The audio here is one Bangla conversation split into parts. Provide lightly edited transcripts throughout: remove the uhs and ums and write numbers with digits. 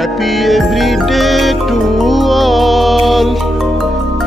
Happy every day to all.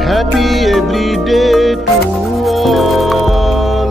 Happy every day to all.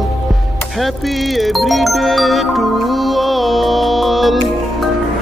Happy every day to all.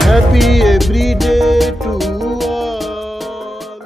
Happy every day to all.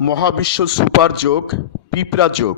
মহাবিশ্ব সুপার যোগ পিঁপড়া যোগ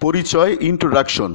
পরিচয় ইন্ট্রোডাকশন।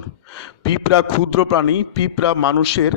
পিঁপড়া ক্ষুদ্র প্রাণী। পিঁপড়া মানুষের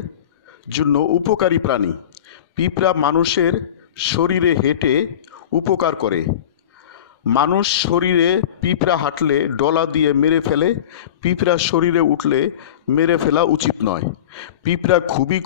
জন্য উপকারী প্রাণী। পিঁপড়া মানুষের শরীরে হেঁটে উপকার করে। মানুষ শরীরে পিঁপড়া হাঁটলে ডলা দিয়ে মেরে ফেলে। পিঁপড়া শরীরে উঠলে মেরে ফেলা উচিত নয়। পিঁপড়া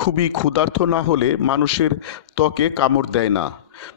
খুবই ক্ষুধার্ত না হলে মানুষের ত্বকে কামড় দেয় না।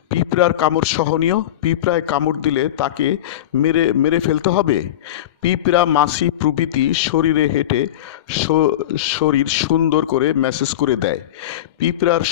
পিঁপড়ার কামড় সহনীয়। পিঁপড়ায় কামড় দিলে তাকে মেরে ফেলতে হবে। পিঁপড়া মাছি প্রভৃতি শরীরে হেঁটে শরীর সুন্দর করে ম্যাসেজ করে দেয়। পিঁপড়ার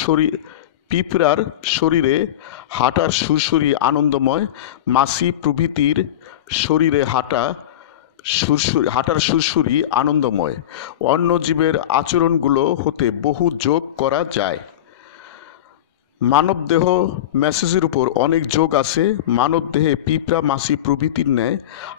শরীরে হাঁটার সুরসুরি আনন্দময়। মাছি প্রভৃতির শরীরে হাঁটার সুরসুরি আনন্দময়। অন্য জীবের আচরণগুলো হতে বহু যোগ করা যায়। মানবদেহ ম্যাসেজের উপর অনেক যোগ আছে। মানবদেহে পিঁপড়া মাছি প্রভৃতির ন্যায়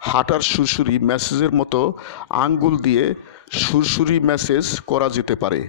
হাঁটার সুরসুরি ম্যাসেজের মতো আঙ্গুল দিয়ে সুরসুরি ম্যাসেজ করা যেতে পারে।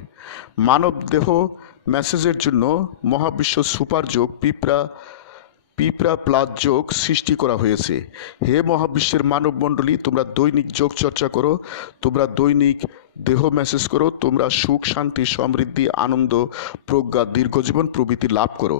মানবদেহ ম্যাসেজের জন্য মহাবিশ্ব সুপার যোগ পিঁপড়া প্লাস যোগ সৃষ্টি করা হয়েছে। হে মহাবিশ্বের মানবমণ্ডলী, তোমরা দৈনিক যোগ চর্চা করো। তোমরা দৈনিক দেহ ম্যাসেজ করো। তোমরা সুখ, শান্তি, সমৃদ্ধি, আনন্দ, প্রজ্ঞা, দীর্ঘজীবন প্রভৃতি লাভ করো।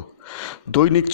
দৈনিক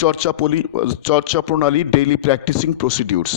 চর্চা প্রণালী, ডেইলি প্র্যাকটিসিং প্রসিডিউরস।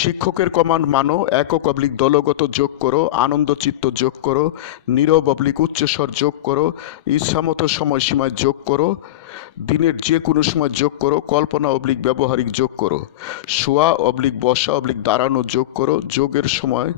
শিক্ষকের কমান্ড মানো। একক অবলিক দলগত যোগ করো। আনন্দ চিত্ত যোগ করো। নীরব অবলিক উচ্চস্বর যোগ করো। ইচ্ছামতো সময়সীমায় যোগ করো। দিনের যে কোনো সময় যোগ করো। কল্পনা অবলিক ব্যবহারিক যোগ করো। শোয়া অবলিক বসা অবলিক দাঁড়ানো যোগ করো। যোগের সময়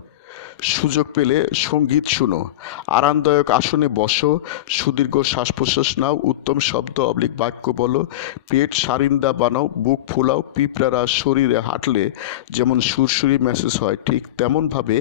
সুযোগ পেলে সঙ্গীত শুনো। আরামদায়ক আসনে বসো। সুদীর্ঘ শ্বাস প্রশ্বাস নাও। উত্তম শব্দ অবলিক বাক্য বলো। পেট সারিন্দা বানাও। বুক ফুলাও। পিঁপড়ারা শরীরে হাঁটলে যেমন সুরসুরি ম্যাসেজ হয়, ঠিক তেমনভাবে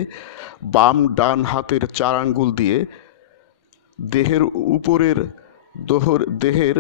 বাম ডান হাতের 4 আঙ্গুল দিয়ে দেহের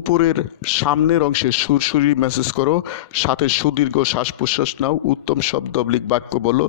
উপরের সামনের অংশে সুরসুরি ম্যাসেজ করো। সাথে সুদীর্ঘ শ্বাস প্রশ্বাস নাও। উত্তম শব্দ অবলিক বাক্য বলো।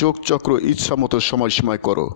যোগ চক্র ইচ্ছামতো সময়সীমায় করো।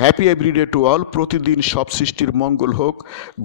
Happy everyday to all. প্রতিদিন সব সৃষ্টির মঙ্গল হোক।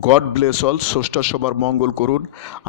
God bless all. স্রষ্টা সবার মঙ্গল করুন।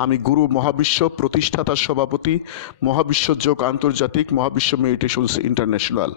আমি গুরু মহাবিশ্ব প্রতিষ্ঠাতা সভাপতি, মহাবিশ্ব যোগ আন্তর্জাতিক, মহাবিশ্ব মেডিটেশনস ইন্টারন্যাশনাল,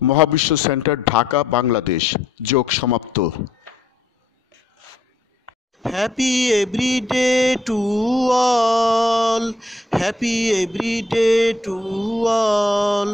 মহাবিশ্ব সেন্টার, ঢাকা, বাংলাদেশ। যোগ সমাপ্ত। Happy every day to all. Happy every day to all.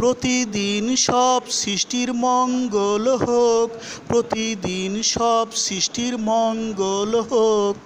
প্রতিদিন সব সৃষ্টির মঙ্গল হোক। প্রতিদিন সব সৃষ্টির মঙ্গল হোক।